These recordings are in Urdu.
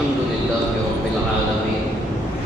الحمد لله رب العالمين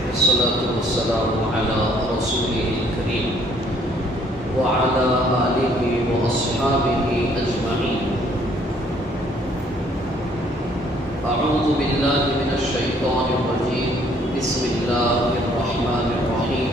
والصلاة والسلام على رسوله الكريم وعلى آله وأصحابه أجمعين. أعوذ بالله من الشيطان الرجيم. بسم الله الرحمن الرحيم.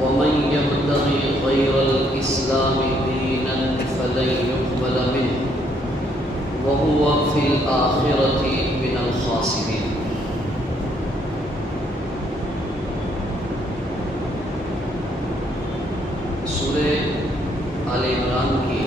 ومن يبتغي غير الإسلام دينا فلن يقبل منه وهو في الآخرة من الخاسرين. سورہ آل عمران کی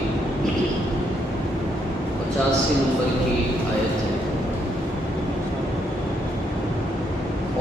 85 نمبر کی آیت ہے.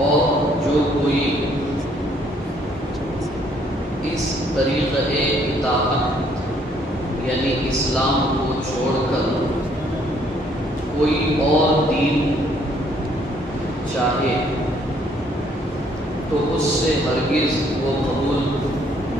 اور جو کوئی اس طریقہ اطاعت یعنی اسلام کو چھوڑ کر کوئی اور دین چاہے تو اس سے ہرگز وہ قبول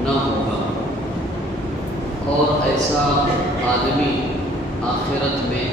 نہ ہوگا، اور ایسا آدمی آخرت میں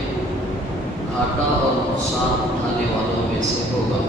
گھاٹا اور نقصان اٹھانے والوں میں سے ہوگا.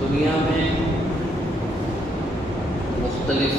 دنیا میں مختلف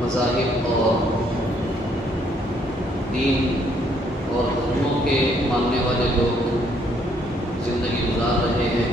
مذاہب اور دین اور دھرموں کے ماننے والے لوگ زندگی گزار رہے ہیں.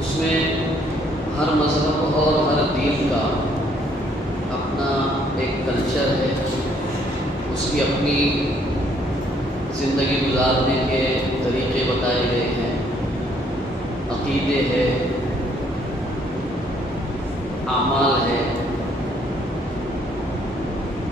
اس میں ہر مذہب اور ہر دین کا اپنا ایک کلچر ہے، اس کی اپنی زندگی گزارنے کے طریقے بتائے گئے ہیں، عقیدے ہے، اعمال ہے،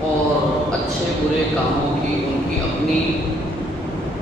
اور اچھے برے کاموں کی ان کی اپنی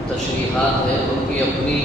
تشریحات ہے، ان کی اپنی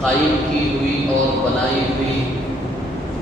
قائم کی ہوئی اور بنائی ہوئی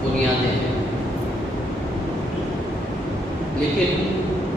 بنیادیں ہیں. لیکن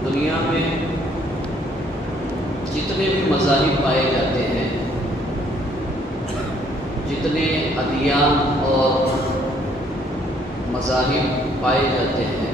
دنیا میں جتنے بھی مذاہب پائے جاتے ہیں، جتنے ادیان اور مذاہب پائے جاتے ہیں،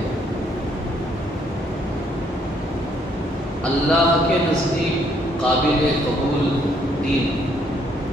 اللہ کے نزدیک قابل قبول دین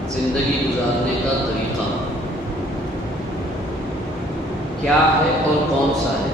زندگی گزارنے کا طریقہ کیا ہے اور کون سا ہے،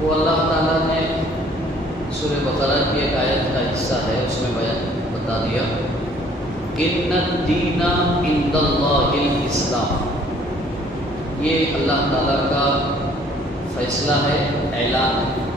وہ اللہ تعالیٰ نے سورہ بقرہ کی ایک آیت کا حصہ ہے، اس میں بیان بتا دیا. ان الدین عند اللہ الاسلام. یہ اللہ تعالیٰ کا فیصلہ ہے، اعلان ہے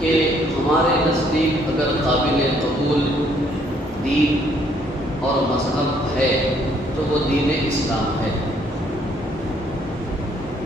کہ ہمارے نزدیک اگر قابل قبول دین اور مذہب ہے تو وہ دین اسلام ہے.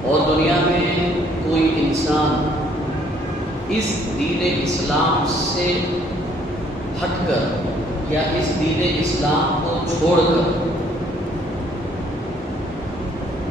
اور دنیا میں کوئی انسان اس دین اسلام سے ہٹ کر یا اس دین اسلام کو چھوڑ کر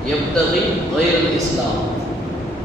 یبتغی غیر الاسلام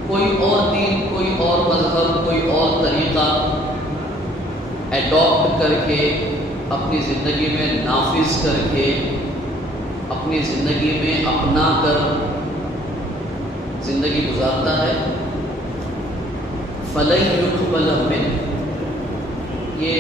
کوئی اور دین، کوئی اور مذہب، کوئی اور طریقہ ایڈاپٹ کر کے اپنی زندگی میں نافذ کر کے اپنی زندگی میں اپنا کر زندگی گزارتا ہے، فَلَن يُقْبَلَ مِنْهُ. یہ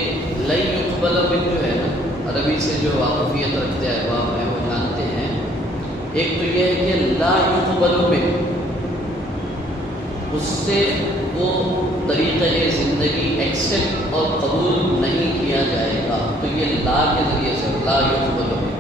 لَن يُقْبَلَ مِنْهُ جو ہے نا، عربی سے جو واقفیت رکھتے احباب ہیں وہ جانتے ہیں. ایک تو یہ ہے کہ لا يُقْبَلُ مِنْهُ، اس سے وہ طریقہ زندگی ایکسپٹ اور قبول نہیں کیا جائے گا، تو یہ لا کے ذریعے سے لا يُقْبَلُ مِنْهُ.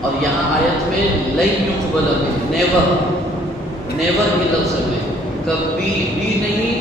اور یہاں آیت میں لَن يُقْبَلَ مِنْهُ، نیور کی لفظ میں کبھی بھی نہیں،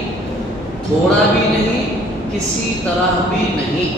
تھوڑا بھی نہیں، کسی طرح بھی نہیں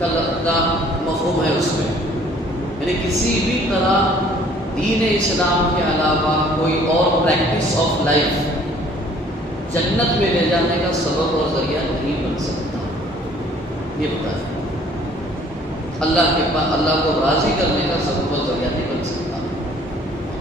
کا مفہوم ہے اس میں. یعنی کسی بھی طرح دین اسلام کے علاوہ کوئی اور پریکٹس آف لائف جنت میں لے جانے کا سبب اور ذریعہ نہیں بن سکتا. یہ بتا دیں، اللہ کے پاس اللہ کو راضی کرنے کا سبب اور ذریعہ نہیں بن سکتا،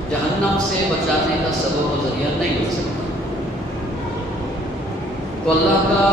جہنم سے بچانے کا سبب اور ذریعہ نہیں بن سکتا. تو اللہ کا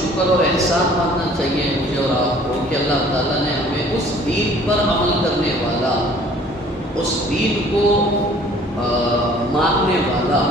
شکر اور احسان ماننا چاہیے مجھے اور آپ کو کہ اللہ تعالیٰ نے ہمیں اس دین پر عمل کرنے والا اس دین کو ماننے والا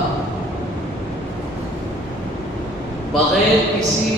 بغیر کسی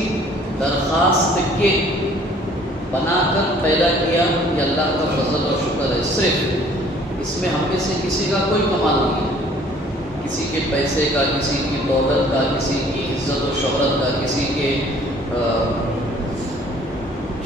درخواست کے بنا کر پیدا کیا، یہ اللہ کا فضل اور شکر ہے۔ صرف اس میں ہم میں سے کسی کا کوئی کمال نہیں ہے، کسی کے پیسے کا، کسی کی دولت کا، کسی کی عزت و شہرت کا، کسی کے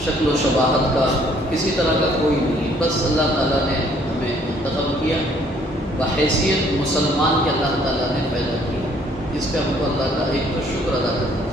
شکل و شباہت کا، کسی طرح کا کوئی نہیں، بس اللہ تعالیٰ نے ہمیں منتخب کیا، بحیثیت مسلمان کے اللہ تعالیٰ نے پیدا کیا، جس پہ ہم کو اللہ کا ایک تو شکر ادا کرنا چاہیے۔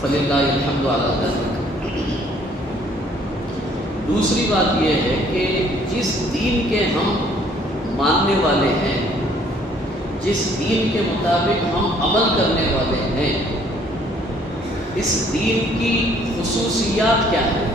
فللہ الحمد علی ذلک۔ دوسری بات یہ ہے کہ جس دین کے ہم ماننے والے ہیں، جس دین کے مطابق ہم عمل کرنے والے ہیں، اس دین کی خصوصیات کیا ہیں،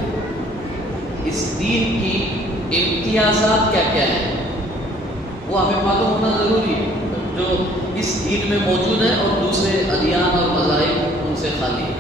اس دین کی امتیازات کیا کیا ہیں، وہ ہمیں معلوم ہونا ضروری ہے، جو اس دین میں موجود ہے اور دوسرے ادیان اور مذاہب ان سے خالی ہے۔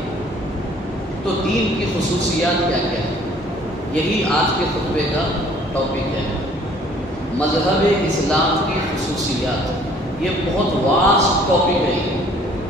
تو دین کی خصوصیات کیا کیا ہیں، یہی آج کے خطبے کا ٹاپک ہے، مذہب اسلام کی خصوصیات۔ یہ بہت واسٹ ٹاپک ہے،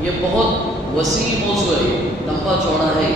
یہ بہت وسیع موضوع ہے، لمبا چوڑا ہے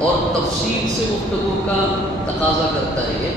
اور تفصیل سے گفتگو کا تقاضا کرتا ہے۔ یہ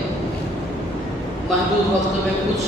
محدود وقت میں کچھ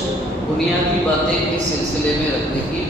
بنیادی باتیں اس سلسلے میں رکھنے کی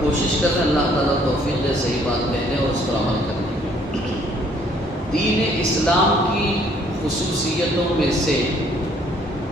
کوشش کر رہے ہیں، اللہ تعالیٰ توفیق دے صحیح بات کہنے اور اس پر عمل کرنے کی۔ دین اسلام کی خصوصیتوں میں سے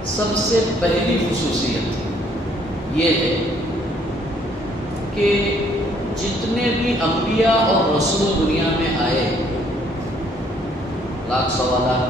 سب سے پہلی خصوصیت یہ ہے کہ جتنے بھی انبیاء اور رسول دنیا میں آئے، لاکھ سوالات،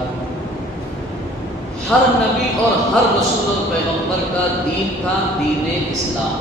ہر نبی اور ہر رسول اور پیغمبر کا دین تھا دین اسلام۔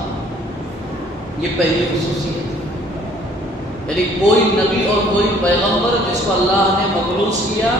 یہ پہلی خصوصیت ہے، یعنی کوئی نبی اور کوئی پیغمبر جس کو اللہ نے مبعوث کیا،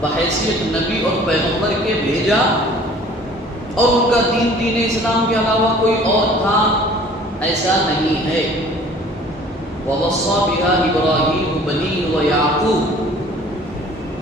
بحیثیت نبی اور پیغمبر کے بھیجا، اور ان کا دین دین اسلام کے علاوہ کوئی اور تھا، ایسا نہیں ہے۔ وَوَصَّى بِهَا إِبْرَاهِيمُ بَنِيهِ وَيَعْقُوبُ،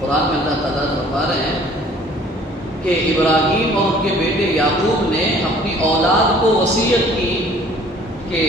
قرآن میں اللہ تعالیٰ فرما رہے ہیں کہ ابراہیم اور ان کے بیٹے یعقوب نے اپنی اولاد کو وصیت کی کہ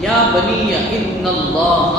یا بنی ان اللہ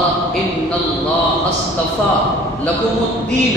اصطفیٰ لکم الدین،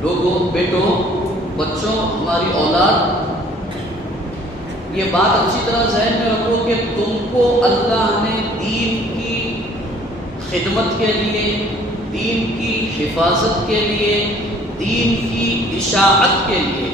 لوگوں، بیٹوں، بچوں، ہماری اولاد، یہ بات اچھی طرح ذہن میں رکھو کہ تم کو اللہ نے دین کی خدمت کے لیے، دین کی حفاظت کے لیے، دین کی اشاعت کے لیے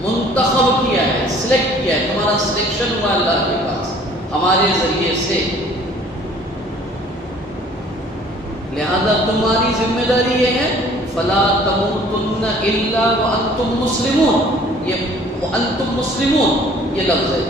منتخب کیا ہے، سلیکٹ کیا ہے، تمہارا سلیکشن ہوا اللہ کے پاس ہمارے ذریعے سے، لہذا تمہاری ذمہ داری یہ ہے فلا تموتن الا وانتم مسلمون، یہ وانتم مسلمون یہ لفظ ہے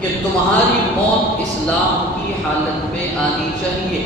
کہ تمہاری موت اسلام کی حالت میں آنی چاہیے۔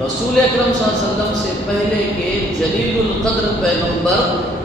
رسول اکرم صلی اللہ علیہ وسلم سے پہلے کے جلیل القدر پیغمبر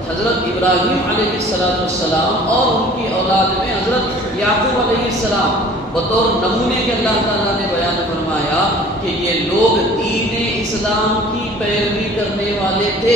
حضرت ابراہیم علیہ السلام اور ان کی اولاد میں حضرت یعقوب علیہ السلام بطور نمونے کے اللہ تعالیٰ نے بیان فرمایا کہ یہ لوگ دین اسلام کی پیروی کرنے والے تھے۔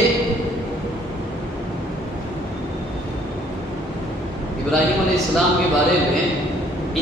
ابراہیم علیہ السلام کے بارے میں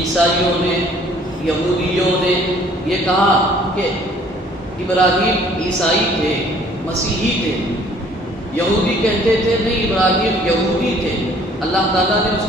عیسائیوں نے، یہودیوں نے یہ کہا کہ ابراہیم عیسائی تھے، مسیحی تھے، یہودی کہتے تھے نہیں ابراہیم یہودی تھے۔ اللہ تعالیٰ نے اس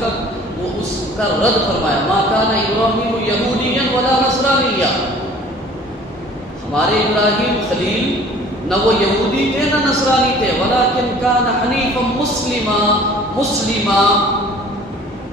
کا رد فرمایا، ما کان ابراہیم یہودیا ولا نصرانیا، ہمارے ابراہیم خلیل نہ وہ یہودی تھے نہ نصرانی تھے، ولکن کان حنیفا مسلما،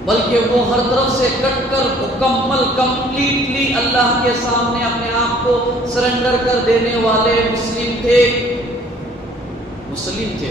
بلکہ وہ ہر طرف سے کٹ کر مکمل کمپلیٹلی اللہ کے سامنے اپنے آپ کو سرنڈر کر دینے والے مسلم تھے،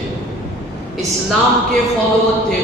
اسلام کے فالوور تھے،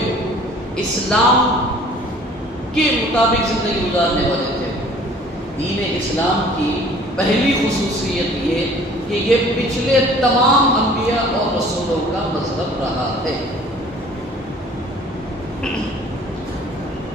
اسلام کے مطابق زندگی گزارنے والے تھے۔ دین اسلام کی پہلی خصوصیت یہ کہ یہ پچھلے تمام انبیاء اور رسولوں کا مذہب رہا ہے۔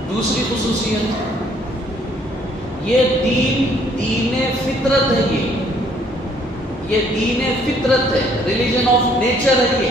دوسری خصوصیت، یہ دین فطرت ہے، یہ دین فطرت ہے، ریلیجن آف نیچر ہے،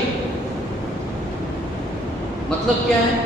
مطلب کیا ہے؟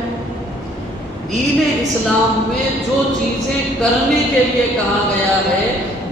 دین اسلام میں جو چیزیں کرنے کے لیے کہا گیا ہے،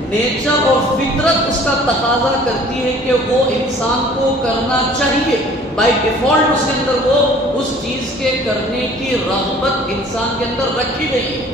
نیچر اور فطرت اس کا تقاضا کرتی ہے کہ وہ انسان کو کرنا چاہیے، بائی ڈیفالٹ اس کے اندر وہ اس چیز کے کرنے کی رغبت انسان کے اندر رکھی گئی ہے۔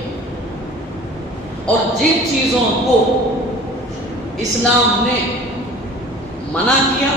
اور جن چیزوں کو اسلام نے منع کیا،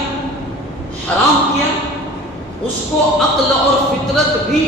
حرام کیا، اس کو عقل اور فطرت بھی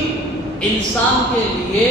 انسان کے لیے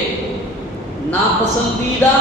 ناپسندیدہ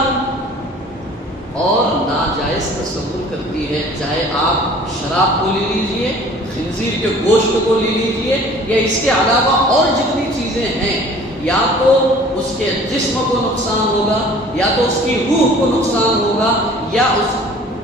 اور ناجائز تصور کرتی ہے۔ چاہے آپ شراب کو لے لیجئے، خنزیر کے گوشت کو لے لیجئے، یا اس کے علاوہ اور جتنی چیزیں ہیں، یا تو اس کے جسم کو نقصان ہوگا، یا تو اس کی روح کو نقصان ہوگا، یا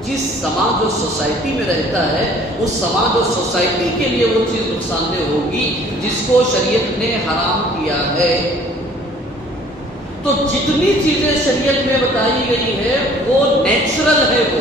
جس سماج اور سوسائٹی میں رہتا ہے اس سماج اور سوسائٹی کے لیے وہ چیز نقصان دہ ہوگی جس کو شریعت نے حرام کیا ہے۔ تو جتنی چیزیں شریعت میں بتائی گئی ہے وہ نیچرل ہے، وہ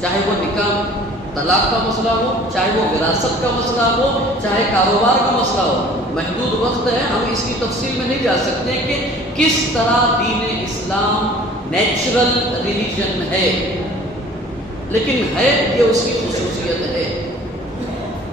چاہے وہ نکاح طلاق کا مسئلہ ہو، چاہے وہ وراثت کا مسئلہ ہو، چاہے کاروبار کا مسئلہ ہو۔ محدود وقت ہے، ہم اس کی تفصیل میں نہیں جا سکتے کہ کس طرح دین اسلام نیچرل ریلیجن ہے، لیکن ہے یہ اس کی خصوصیت ہے۔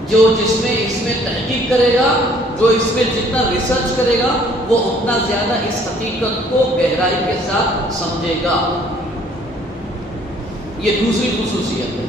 جو اس میں تحقیق کرے گا، جو اس میں جتنا ریسرچ کرے گا، وہ اتنا زیادہ اس حقیقت کو گہرائی کے ساتھ سمجھے گا۔ یہ دوسری خصوصیت ہے۔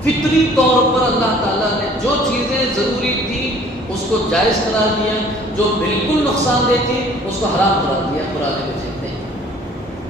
فطری طور پر اللہ تعالیٰ نے جو چیزیں ضروری تھی اس کو جائز قرار دیا، جو بالکل نقصان دہ تھی اس کو حرام قرار دیا۔ قرآن میں کہتے ہیں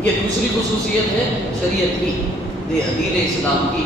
یہ دوسری خصوصیت ہے شریعت کی، دین اسلام کی۔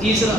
تیسرا،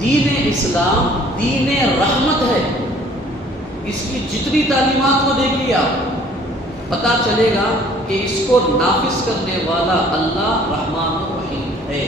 دین اسلام دین رحمت ہے۔ اس کی جتنی تعلیمات کو دیکھیے آپ، پتہ چلے گا کہ اس کو نافذ کرنے والا اللہ رحمان الرحیم ہے۔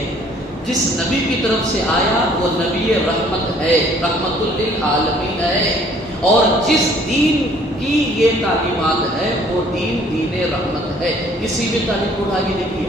جس نبی کی طرف سے آیا وہ نبی رحمت ہے، رحمت للعالمین ہے، اور جس دین کی یہ تعلیمات ہے وہ دین رحمت ہے۔ کسی بھی تعلیم کو اٹھا کے دیکھیے۔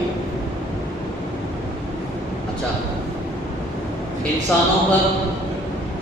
اچھا، انسانوں پر،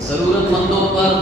ضرورت مندوں پر،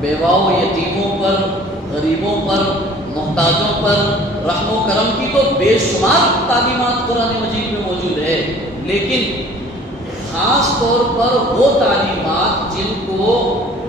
بیواؤں یتیموں پر، غریبوں پر، محتاجوں پر رحم و کرم کی تو بے شمار تعلیمات قرآن مجید میں موجود ہے، لیکن خاص طور پر وہ تعلیمات جن کو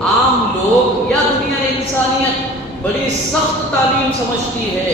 عام لوگ یا دنیا انسانیت بڑی سخت تعلیم سمجھتی ہے،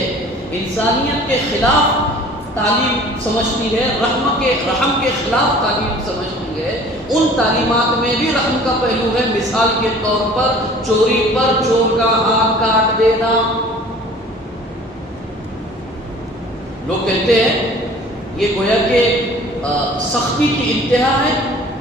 انسانیت کے خلاف تعلیم سمجھتی ہے، رحم کے خلاف تعلیم سمجھتی ہے، ان تعلیمات میں بھی رحم کا پہلو ہے۔ مثال کے طور پر چوری پر چور کا ہاتھ کاٹ دینا۔ لوگ کہتے ہیں یہ گویا کہ سختی کی انتہا ہے،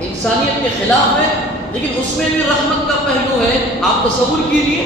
انسانیت کے خلاف ہے، لیکن اس میں بھی رحمت کا پہلو ہے۔ آپ تصور کیجیے،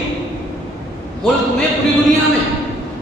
ملک میں، پوری دنیا میں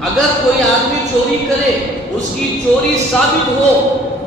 اگر کوئی آدمی چوری کرے، اس کی چوری ثابت ہو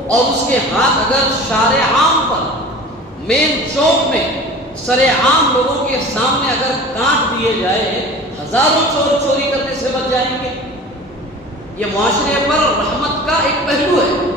اور اس کے ہاتھ اگر شارع عام پر، مین چوک میں، سر عام لوگوں کے سامنے اگر کاٹ دیے جائے، ہزاروں چور چوری کرنے سے بچ جائیں گے۔ یہ معاشرے پر رحمت کا ایک پہلو ہے۔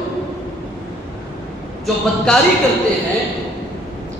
جو بدکاری کرتے ہیں،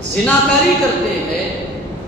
زناکاری کرتے ہیں،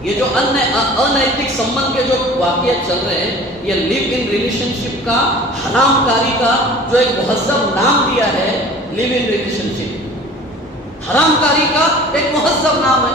یہ جو انیتک سمبند کے جو واقعات چل رہے ہیں، یہ لیو ان ریلیشن شپ کا، حرام کاری کا جو ایک مہذب نام دیا ہے، لیو ان ریلیشن شپ، حرام کاری کا ایک مہذب نام ہے۔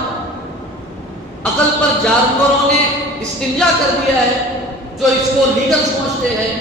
عقل پر جانوروں نے استنجا کر دیا ہے جو اس کو لیگل سمجھتے ہیں،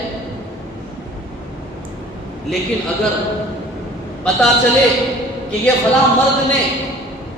لیکن اگر پتا چلے کہ یہ فلاں مرد نے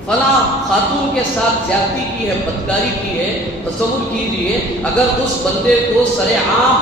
فلاں خاتون کے ساتھ زیادتی کی ہے، بدکاری کی ہے، تصور کیجئے اگر اس بندے کو سر عام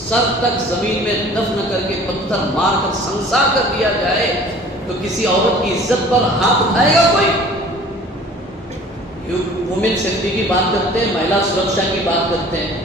سر تک زمین میں دفن کر کے پتھر مار کر سنسار کر دیا جائے تو کسی عورت کی عزت پر ہاتھ اٹھائے گا کوئی؟ وومن سیفٹی کی بات کرتے ہیں، مہیلا سرکشا کی بات کرتے ہیں۔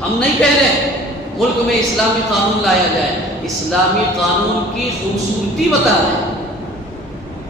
ہم نہیں کہہ رہے ملک میں اسلامی قانون لایا جائے، اسلامی قانون کی خوبصورتی بتا رہے ہیں،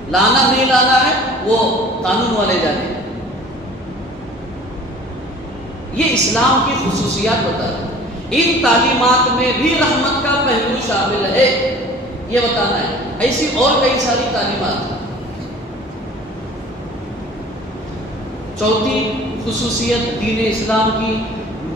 لانا نہیں لانا ہے وہ قانون والے جانے۔ یہ اسلام کی خصوصیات بتا رہے ہیں۔ ان تعلیمات میں بھی رحمت کا پہلو شامل ہے، یہ بتانا ہے۔ ایسی اور کئی ساری تعلیمات ہیں۔ چوتھی خصوصیت دین اسلام کی،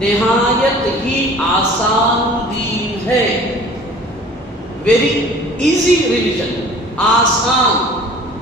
نہایت ہی آسان دین ہے. ویری ایزی ریلیجن، آسان،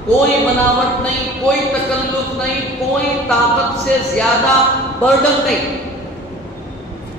کوئی بناوٹ نہیں، کوئی تکلف نہیں، کوئی طاقت سے زیادہ برڈن نہیں.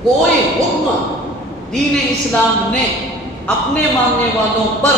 کوئی حکم دین اسلام نے اپنے ماننے والوں پر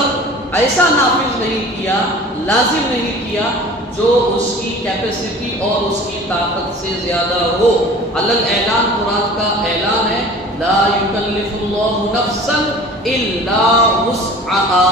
ایسا نافذ نہیں کیا، لازم نہیں کیا جو اس کی کیپیسٹی اور اس کی طاقت سے زیادہ ہو. علل اعلان قرآن کا اعلان ہے، لا یکلف اللہ نفسا الا وسعها.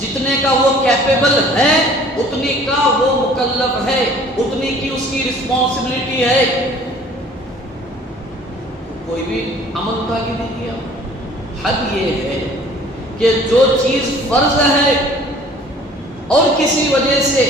جتنے کا وہ کیپیبل ہے اتنی کا وہ مکلف ہے، اتنی کی اس کی رسپانسبلٹی ہے. کوئی بھی عمل اٹھا کے نہیں کیا. حد یہ ہے کہ جو چیز فرض ہے اور کسی وجہ سے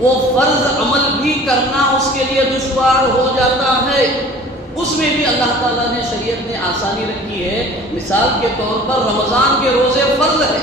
وہ فرض عمل بھی کرنا اس کے لیے دشوار ہو جاتا ہے، اس میں بھی اللہ تعالیٰ نے، شریعت نے آسانی رکھی ہے. مثال کے طور پر رمضان کے روزے فرض ہے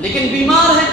لیکن بیمار ہے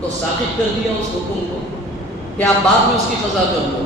تو ساقط کر دیا اس حکم کو کہ آپ بعد میں اس کی قضا کر لو.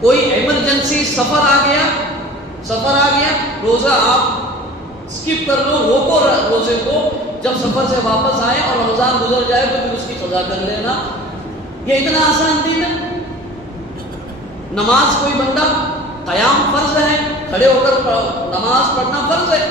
کوئی ایمرجنسی سفر آ گیا، روزہ آپ سکپ کر لو، روکو روزے کو، جب سفر سے واپس آئے اور رمضان گزر جائے تو پھر اس کی قضا کر لینا. یہ اتنا آسان دین ہے. نماز کوئی بندہ، قیام فرض ہے، کھڑے ہو کر نماز پڑھنا فرض ہے،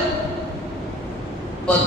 پر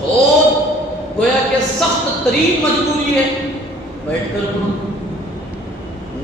بہت گویا کہ سخت ترین مجبوری ہے بیٹھ کر پڑھو.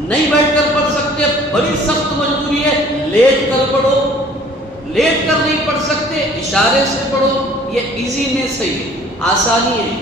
نہیں بیٹھ کر پڑھ سکتے، بڑی سخت مجبوری ہے لیٹ کر پڑھو. لیٹ کر نہیں پڑھ سکتے، اشارے سے پڑھو. یہ ایزینس ہے، آسانی ہے.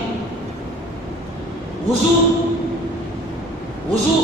وضو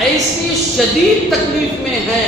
ایسی شدید تکلیف میں ہے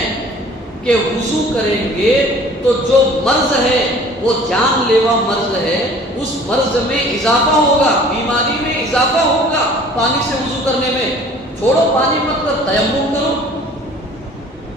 کہ وضو کریں گے تو جو مرض ہے وہ جان لیوا مرض ہے، اس مرض میں اضافہ ہوگا، بیماری میں اضافہ ہوگا. پانی سے وضو کرنے میں چھوڑو، پانی مت کر، تیمم کرو.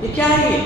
یہ کیا ہے؟ یہ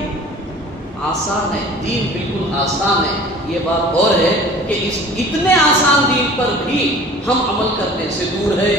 آسان ہے. دین بالکل آسان ہے. یہ بات اور ہے کہ اس اتنے آسان دین پر بھی ہم عمل کرنے سے دور ہے.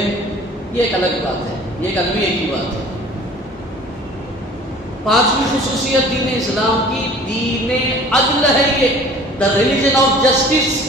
یہ ایک الگ بات ہے، یہ ایک المیہ کی بات ہے. پانچویں خصوصیت دین اسلام کی، دین عدل ہے. یہ the religion of justice.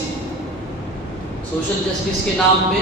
Social justice کے نام پہ،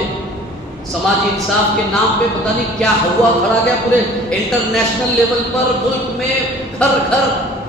سماجی انصاف کے نام پہ پتہ نہیں کیا ہوا کھڑا گیا. پورے انٹرنیشنل لیول پر ملک میں گھر گھر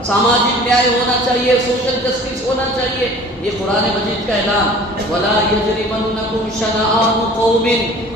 سماجی نیائے ہونا چاہیے، سوشل جسٹس ہونا چاہیے. یہ قرآن مجید کا اعلان، وَلَا يَجْرِمَنَّكُمْ شَنَآنُ قَوْمٍ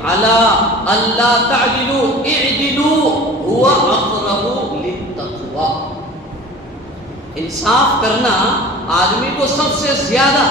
عَلَىٰ أَلَّا تَعْدِلُوا اعْدِلُوا هُوَ أَقْرَبُ لِلتَّقْوَىٰ. انصاف کرنا آدمی کو سب سے زیادہ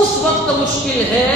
اس وقت مشکل ہے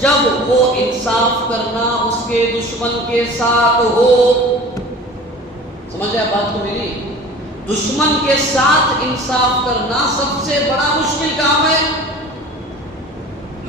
جب وہ انصاف کرنا اس کے دشمن کے ساتھ ہو. سمجھ آئے بات کو میری؟ دشمن کے ساتھ انصاف کرنا سب سے بڑا مشکل کام ہے.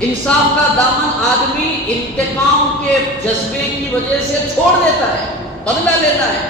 انصاف کا دامن آدمی انتقام کے جذبے کی وجہ سے چھوڑ دیتا ہے، بدلہ لیتا ہے.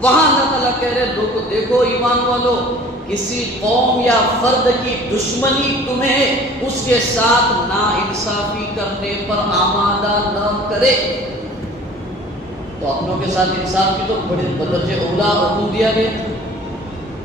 وہاں اللہ تعالیٰ کہہ رہے لوگوں دیکھو ایمان والو، کسی قوم یا فرد کی دشمنی تمہیں اس کے ساتھ نا انصافی کرنے پر آمادہ نہ کرے. تو اپنوں کے ساتھ انصاف کی تو بڑے بدرجے اولا حکم دیا گیا.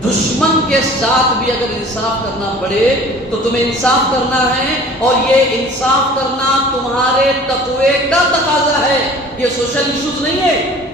دشمن کے ساتھ بھی اگر انصاف کرنا پڑے تو تمہیں انصاف کرنا ہے، اور یہ انصاف کرنا تمہارے تقوی کا تقاضا ہے. یہ سوشل ایشوز نہیں ہے،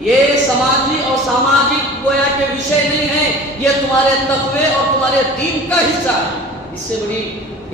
یہ سماجی اور ساماجک گویا کے وشے نہیں ہے، یہ تمہارے تقوی اور تمہارے دین کا حصہ ہے. اس سے بڑی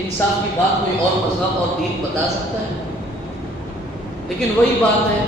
انصاف کی بات کوئی اور مذہب اور دین بتا سکتا ہے؟ لیکن وہی بات ہے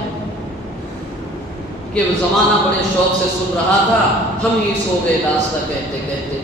کہ زمانہ بڑے شوق سے سن رہا تھا، ہم ہی سو گئے داستہ کہتے کہتے.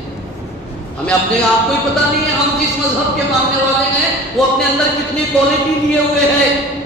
ہمیں اپنے آپ کو ہی پتہ نہیں ہے ہم جس مذہب کے ماننے والے ہیں وہ اپنے اندر کتنی کوالٹی لیے ہوئے ہیں،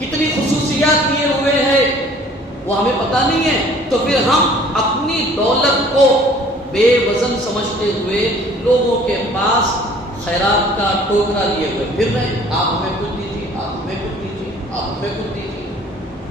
کتنی خصوصیات لیے ہوئے ہیں، وہ ہمیں پتہ نہیں ہے. تو پھر ہم اپنی دولت کو بے وزن سمجھتے ہوئے لوگوں کے پاس خیرات کا ٹوکرا لیے ہوئے پھر رہے. آپ ہمیں کچھ دیجیے، آپ ہمیں کچھ دیجیے، آپ ہمیں کچھ دیجیے.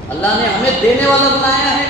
اللہ نے ہمیں دینے والا بنایا ہے،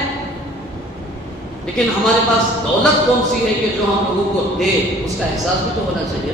لیکن ہمارے پاس دولت کون سی ہے کہ جو ہم لوگوں کو دے؟ اس کا احساس بھی تو ہونا چاہیے.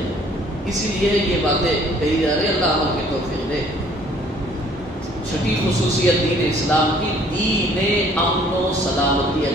اسی لیے یہ باتیں کہی جا رہی ہے. اللہ عمل کی توفیق دے. چھٹی خصوصیت دین اسلام کی دین امن و سلامتی ہے،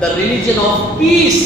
دا ریلیجن آف پیس۔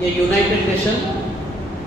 یہ یونائٹڈ نیشن،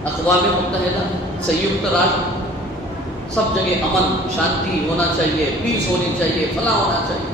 اقوام متحدہ، سیدہ راشٹر، سب جگہ امن شانتی ہونا چاہیے، پیس ہونی چاہیے، فلاح ہونا چاہیے۔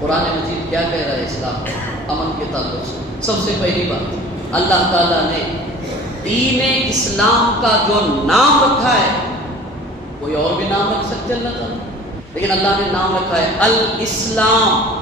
قرآن مجید کیا کہہ رہا ہے اسلام امن کے تعلق سے؟ سب سے پہلی بات، اللہ تعالیٰ نے دین اسلام کا جو نام رکھا ہے، کوئی اور بھی نام رکھ سکتے اللہ تعالیٰ، لیکن اللہ نے نام رکھا ہے الاسلام۔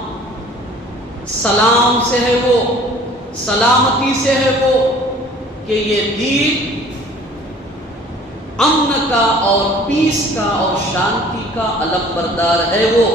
سلام سے ہے وہ، سلامتی سے ہے وہ، کہ یہ دین امن کا اور پیس کا اور شانتی کا علم بردار ہے وہ۔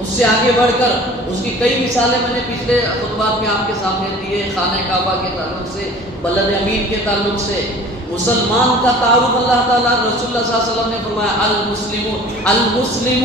اس سے آگے بڑھ کر اس کی کئی مثالیں میں نے پچھلے خطبات میں آپ کے سامنے دیے، خانہ کعبہ کے تعلق سے، بلد امین کے تعلق سے۔ مسلمان کا تعارف اللہ تعالیٰ رسول اللہ صلی اللہ علیہ وسلم نے فرمایا المسلم، المسلم۔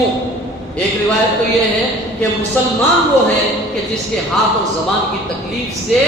ایک روایت تو یہ ہے کہ مسلمان وہ ہے کہ جس کے ہاتھ اور زبان کی تکلیف سے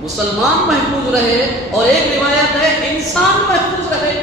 مسلمان محفوظ رہے، اور ایک روایت ہے انسان محفوظ رہے۔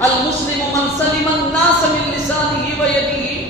المسلم من سلم الناس من لسانه ويده،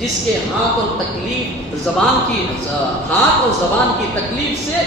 جس کے ہاتھ اور تکلیف زبان کی ہاتھ اور زبان کی تکلیف سے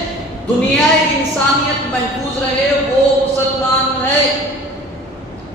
دنیا انسانیت محفوظ رہے، وہ مسلمان ہے۔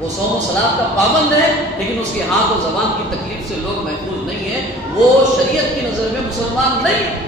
وہ صوم و صلاۃ کا پابند ہے، لیکن اس کے ہاتھ اور زبان کی تکلیف سے لوگ محفوظ نہیں ہیں، وہ شریعت کی نظر میں مسلمان نہیں۔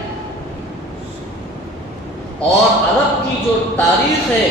اور عرب کی جو تاریخ ہے،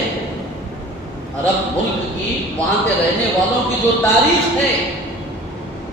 عرب ملک کی، وہاں کے رہنے والوں کی جو تاریخ ہے،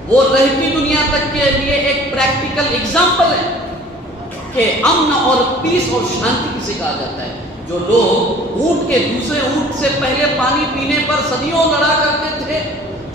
وہ رہتی دنیا تک کے لیے ایک پریکٹیکل ایگزامپل ہے کہ امن اور پیس اور شانتی کسے کہا جاتا ہے۔ جو لوگ اونٹ کے دوسرے اونٹ سے پہلے پانی پینے پر صدیوں لڑا کرتے تھے،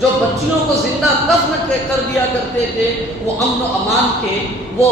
جو بچیوں کو زندہ دفن کر دیا کرتے تھے، وہ امن و امان کے، وہ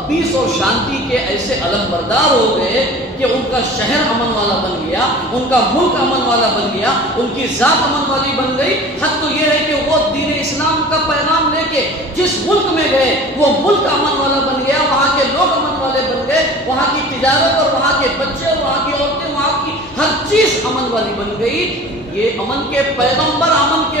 پیس اور شانتی کے ایسے علم بردار ہو گئے کہ ان کا شہر امن والا بن گیا، ان کا ملک امن والا بن گیا، ان کی ذات امن والی بن گئی۔ حد تو یہ ہے کہ وہ دین اسلام کا پیغام لے کے جس ملک میں گئے، وہ ملک امن والا بن گیا، وہاں کے لوگ امن والے بن گئے، وہاں کی تجارت اور وہاں کے بچے اور وہاں کی عورتیں، وہاں کی ہر چیز امن والی بن گئی۔ یہ امن کے پیغمبر، امن کے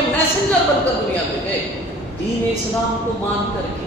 میسنجر بن کر دنیا میں گئے، دین اسلام کو مان کر کے،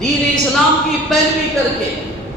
دین اسلام کی پیروی کر کے۔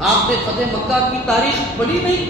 آپ نے فتح مکہ کی تاریخ پڑھی نہیں؟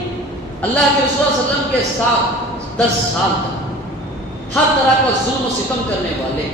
اللہ کے رسول صلی اللہ علیہ وسلم کے ساتھ 10 سال تک ہر طرح کا ظلم و ستم کرنے والے،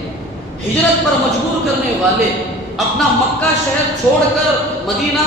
ہجرت پر مجبور کرنے والے، اپنا مکہ شہر چھوڑ کر مدینہ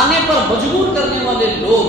آنے پر مجبور کرنے والے لوگ،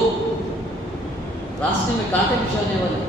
راستے میں کانٹے بچھانے والے،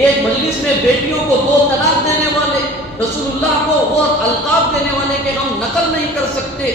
ایک مجلس میں بیٹیوں کو 2 طلاق دینے والے، رسول اللہ کو وہ القاب دینے والے کہ ہم نقل نہیں کر سکتے۔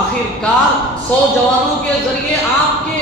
آخر کار 100 جوانوں کے ذریعے آپ کے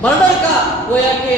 مرڈر کا گویا کہ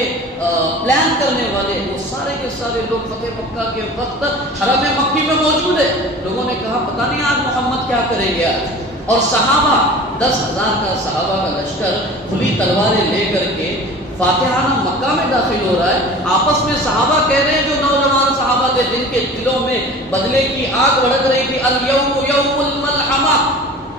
پلان کرنے والے، وہ سارے کے سارے لوگ فتح مکہ کے وقت حرم مکی میں موجود ہیں۔ لوگوں نے کہا پتہ نہیں آج محمد کیا کریں گے آج۔ اور صحابہ، 10,000 کا صحابہ کا لشکر کھلی تلواریں لے کر کے فاتحانہ مکہ میں داخل ہو رہا ہے۔ آپس میں صحابہ کہہ رہے ہیں، جو نوجوان صحابہ تھے جن کے دلوں میں بدلے کی آگ بھڑک رہی تھی، الیوم یوم الملحمہ،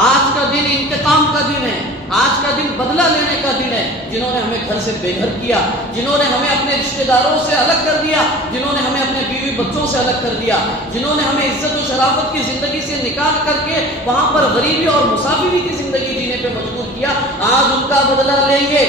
آج کا دن انتقام کا دن ہے، آج کا دن بدلہ لینے کا دن ہے۔ جنہوں نے ہمیں گھر سے بے گھر کیا، جنہوں نے ہمیں اپنے رشتہ داروں سے الگ کر دیا، جنہوں نے ہمیں اپنے بیوی بچوں سے الگ کر دیا، جنہوں نے ہمیں عزت و شرافت کی زندگی سے نکال کر کے وہاں پر غریبی اور مسافری کی زندگی جینے پہ مجبور کیا، آج ان کا بدلہ لیں گے۔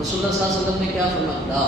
رسول اللہ صلی اللہ علیہ وسلم نے کیا فرمایا؟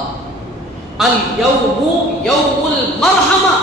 الیوم یوم المرحمہ،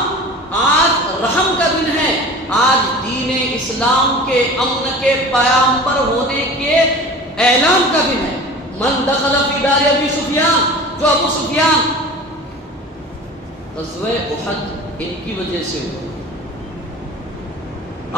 آج رحم کا دن ہے، آج دین اسلام کے امن کے پیامبر ہونے کے اعلان کا دن ہے۔ من دخل فی دار ابی سفیان، جو ابو سفیان غزوہ احد ان کی وجہ سے ہوا،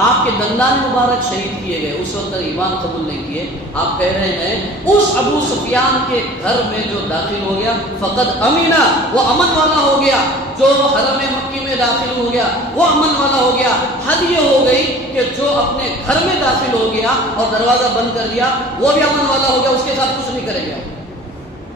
آپ کے دندان مبارک شہید کیے گئے، اس وقت ایمان قبول نہیں کیے۔ آپ کہہ رہے ہیں اس ابو سفیان کے گھر میں جو داخل ہو گیا فقط امینا، وہ امن والا ہو گیا، جو حرم مکی میں داخل ہو گیا وہ امن والا ہو گیا۔ حد یہ ہو گئی کہ جو اپنے گھر میں داخل ہو گیا اور دروازہ بند کر دیا وہ بھی امن والا ہو گیا، اس کے ساتھ کچھ نہیں کرے گا۔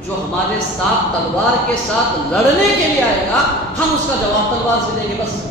جو ہمارے ساتھ تلوار کے ساتھ لڑنے کے لیے آئے گا، ہم اس کا جواب تلوار سے دیں گے، بس۔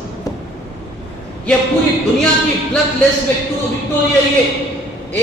یہ پوری دنیا کی بلڈ لیس وکٹوری ہے، یہ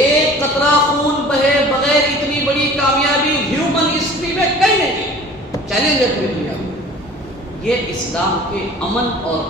ایک قطرہ خون بہے بغیر اتنی بڑی کامیابی ہیومن ہسٹری میں کہیں نہیں ہے۔ چیلنج ہے پوری دنیا میں، یہ اسلام کے امن اور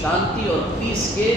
شانتی اور پیس کے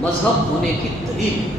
مذہب ہونے کی دلیل ہے.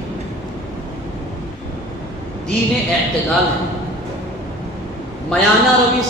دین اعتدال ہے، میانہ روی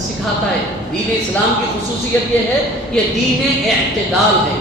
سکھاتا ہے. دین اسلام کی خصوصیت یہ ہے، یہ دین اعتدال ہے،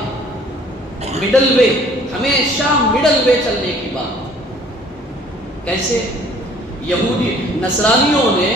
مڈل وے، ہمیشہ مڈل وے چلنے کی بات. کیسے؟ یہودی نصرانیوں نے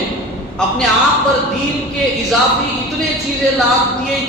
اپنے آپ پر دین کے اضافی اتنے چیزیں لاگ دیے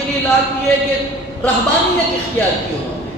کہ رہبانیت اختیار کی انہوں نے،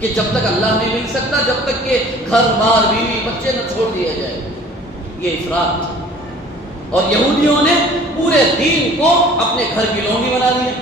کہ جب تک اللہ نہیں مل سکتا، جب تک کہ گھر بار بیوی بچے نہ چھوڑ دیا جائے. یہ افراط تھا. اور یہودیوں نے پورے دین کو اپنے گھر کی لونڈی بنا دیا،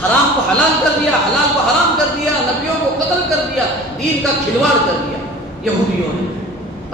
حرام کو حلال کر دیا، حلال کو حرام کر دیا، نبیوں کو قتل کر دیا، دین کا کھلواڑ کر دیا یہودیوں نے.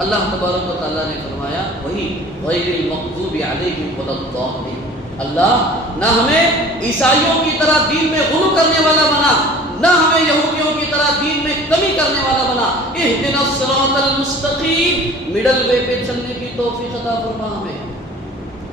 اللہ تبارک و تعالیٰ نے فرمایا وہی غیر المغضوب علیہم ولا الضالین. اللہ نہ ہمیں عیسائیوں کی طرح دین میں غلو کرنے والا بنا، نہ ہمیں یہودیوں کی طرح دین میں کمی کرنے والا بنا. اہدنا الصراط المستقیم، مڈل وے پہ چلنے کی توفیق عطا فرما ہمیں.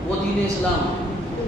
وہ دین اسلام ہے.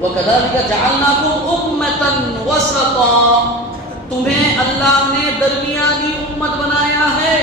وَكَذَلِكَ جَعَلْنَاكُمْ أُمَّةً وَسَطًا، تمہیں اللہ نے درمیانی امت بنایا ہے.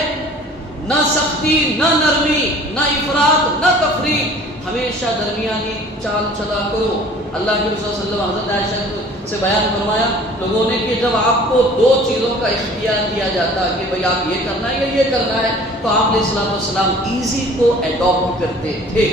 نہ سختی، نہ نرمی، نہ افراط، نہ تفریط، ہمیشہ درمیانی چال چلا کرو. اللہ کے رسول صلی اللہ علیہ وسلم حضرت عائشہ سے بیان فرمایا لوگوں نے کہ جب آپ کو دو چیزوں کا اختیار دیا جاتا کہ بھئی آپ یہ کرنا ہے یا یہ کرنا ہے، تو آپ علیہ السلام ایزی کو ایڈاپٹ کرتے تھے،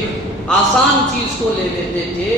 آسان چیز کو لے لیتے تھے.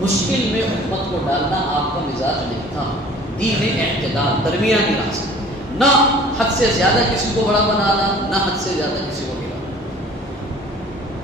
مشکل میں امت کو ڈالنا آپ کا مزاج نہیں تھا. دین اعتدال، درمیانی راستہ، نہ حد سے زیادہ کسی کو بڑا بنانا، نہ حد سے زیادہ کسی کو گرانا.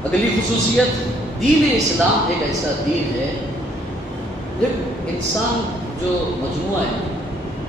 اگلی خصوصیت، دین اسلام ایک ایسا دین ہے دیکھو انسان جو مجموعہ ہے،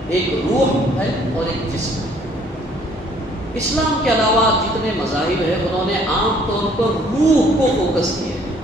ایک روح ہے اور ایک جسم ہے. اسلام کے علاوہ جتنے مذاہب ہیں انہوں نے عام طور پر روح کو فوکس کیا ہے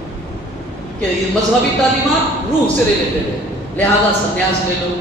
کہ یہ مذہبی تعلیمات روح سے ریلیٹڈ ہے، لہذا سنیاس لے لو،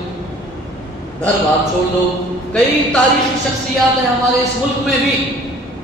گھر بار چھوڑ دو. کئی تاریخی شخصیات ہیں ہمارے اس ملک میں بھی،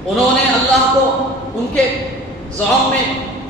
انہوں نے اللہ کو ان کے زعم میں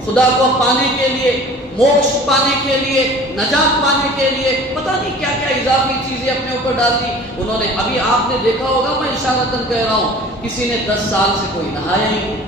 خدا کو پانے کے لیے، موکش پانے کے لیے، نجات پانے کے لیے پتہ نہیں کیا کیا اضافی چیزیں اپنے اوپر ڈال دی انہوں نے. ابھی آپ نے دیکھا ہوگا، میں اشارتاً کہہ رہا ہوں، کسی نے 10 سال سے کوئی نہایا ہی نہیں،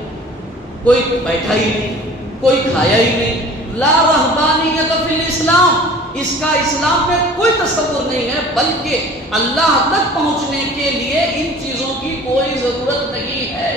کوئی بیٹھا ہی نہیں، کوئی کھایا ہی نہیں. لا رہبانیت فی الاسلام، اس کا اسلام میں کوئی تصور نہیں ہے، بلکہ اللہ تک پہنچنے کے لیے ان چیزوں کی کوئی ضرورت نہیں ہے.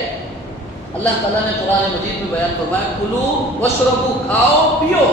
اللہ تعالیٰ نے قرآن مجید میں بیان فرمایا کلو واشربو، کھاؤ پیو،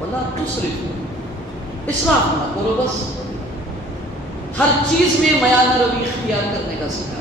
ولا تسرفو، اسراف نہ کرو. بس ہر چیز میں میانہ روی اختیار کرنے کا سکھایا.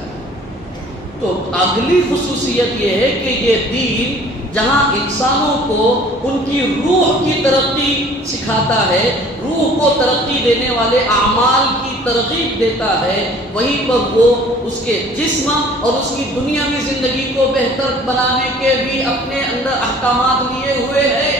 تو اگلی خصوصیت یہ ہے کہ یہ دین جہاں انسانوں کو ان کی روح کی ترقی سکھاتا ہے، روح کو ترقی دینے والے اعمال کی ترغیب دیتا ہے، وہیں پر وہ اس کے جسم اور اس کی دنیاوی زندگی کو بہتر بنانے کے بھی اپنے اندر احکامات لیے ہوئے ہیں.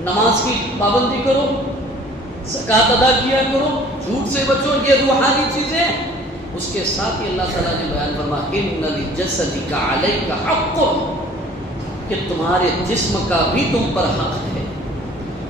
نماز کی پابندی کرو، زکوٰۃ ادا کیا کرو، جھوٹ سے بچو، یہ روحانی چیزیں. اس کے ساتھ ہی اللہ تعالیٰ نے بیان فرمایا ان لجسدک علیک حق، کہ تمہارے جسم کا بھی تم پر حق ہے،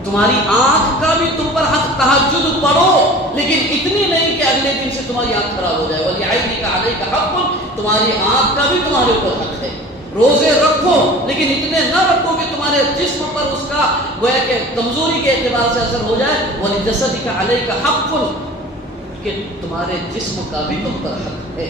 تمہاری آنکھ کا بھی تم پر حق. تہجد پڑھو لیکن اتنی نہیں کہ اگلے دن سے تمہاری آنکھ خراب ہو جائے. وَلِعَيْنِكَ عَلَيْكَ حَقٌّ، تمہاری آنکھ کا بھی تمہارے اوپر حق ہے. روزے رکھو لیکن اتنے نہ رکھو کہ تمہارے جسم پر اس کا گویا کہ کمزوری کے اعتبار سے اثر ہو جائے. وَلِجَسَدِكَ عَلَيْكَ حَقٌّ، کہ تمہارے جسم کا بھی تم پر حق ہے.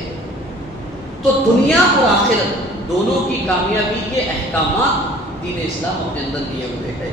تو دنیا اور آخرت دونوں کی کامیابی کے احکامات دین اسلام اپنے اندر لیے ہوئے ہیں.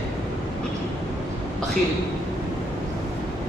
آخر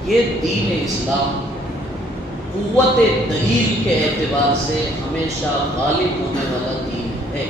یہ دین اسلام قوت دلیل کے اعتبار سے ہمیشہ غالب ہونے والا دین ہے.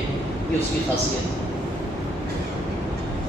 یہ اس کی خاصیت ہے.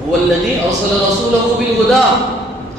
والذی ارسل رسولہ بالہدی،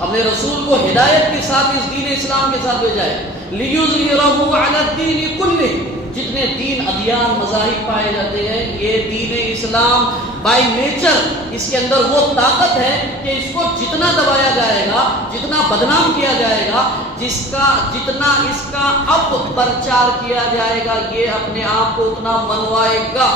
ہم نے رسول کو ہدایت کے ساتھ اس دین اسلام کے ساتھ بھیجا ہے. لیظہرہ علی الدین کلہ، جتنے دین ادیان مذاہب پائے جاتے ہیں، یہ دین اسلام بائی نیچر اس کے اندر وہ طاقت ہے کہ اس کو جتنا دبایا جائے گا، جتنا بدنام کیا جائے گا، جتنا اس کا اب پرچار کیا جائے گا، یہ اپنے آپ کو اتنا منوائے گا.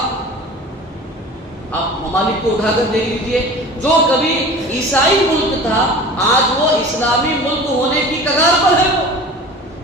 آپ ممالک کو اٹھا کر دیکھ لیجئے، جو کبھی عیسائی ملک تھا آج وہ اسلامی ملک ہونے کی کگار پر ہے. وہ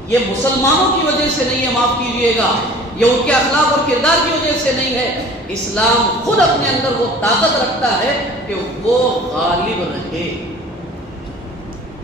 یہ مسلمانوں کی وجہ سے نہیں ہے، معاف کیجئے گا، یہ ان کے اخلاق اور کردار کی وجہ سے نہیں ہے، اسلام خود اپنے اندر وہ طاقت رکھتا ہے کہ وہ غالب رہے۔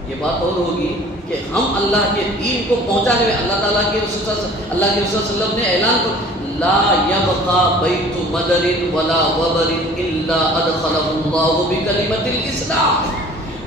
یہ بات اور ہوگی کہ ہم اللہ کے دین کو پہنچانے میں اللہ تعالیٰ کے رسول صلی اللہ علیہ وسلم نے اعلان کر لا یبقى بیت مدر ولا وبر الا ادخلہ اللہ بکلمۃ الاسلام،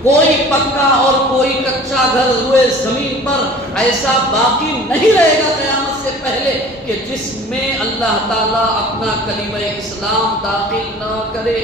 کوئی پکا اور کوئی کچا گھر روئے زمین پر ایسا باقی نہیں رہے گا قیامت سے پہلے کہ جس میں اللہ تعالیٰ اپنا کلمہ اسلام داخل نہ کرے،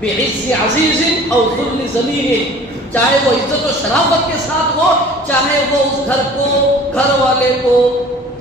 بعز عزیز او ذل ذلیل، چاہے وہ عزت و شرافت کے ساتھ ہو، چاہے وہ اس گھر کو، گھر والے کو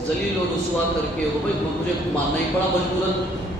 ذلیل و رسوا کر کے ہو۔ بھائی مجھے ماننا ہی پڑا مجبوراً،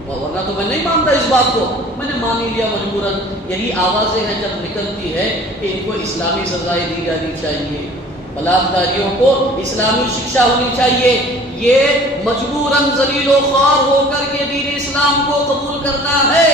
ورنہ تو میں نہیں مانتا اس بات کو، میں نے مان ہی لیا مجبوراً۔ یہی آوازیں ہیں جب نکلتی ہے کہ ان کو اسلامی سزائیں دی جانی چاہیے، بلاکاریوں کو اسلامی شکشا ہونی چاہیے، یہ مجبوراً ذلیل و خوار ہو کر کے دین اسلام کو قبول کرنا ہے،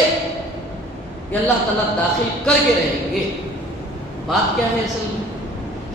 یہ اللہ تعالیٰ داخل کر کے رہیں گے۔ بات کیا ہے اصل میں؟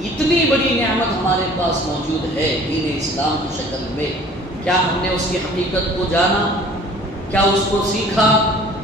اتنی بڑی نعمت ہمارے پاس موجود ہے دین اسلام کی شکل میں، کیا ہم نے اس کی حقیقت کو جانا؟ کیا اس کو سیکھا؟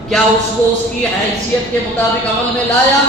کیا اس کو اس کی حیثیت کے مطابق عمل میں لایا؟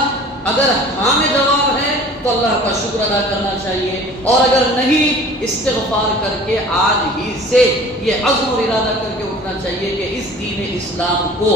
اگر ہاں میں جواب ہے تو اللہ کا شکر ادا کرنا چاہیے، اور اگر نہیں استغفار کر کے آج ہی سے یہ عزم اور ارادہ کر کے اٹھنا چاہیے کہ اس دین اسلام کو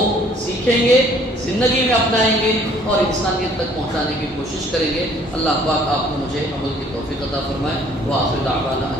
سیکھیں گے، زندگی میں اپنائیں گے اور انسانیت تک پہنچانے کی کوشش کریں گے۔ اللہ پاک آپ کو مجھے عمل کی توفیق عطا فرمائے۔ وآخر دعوانا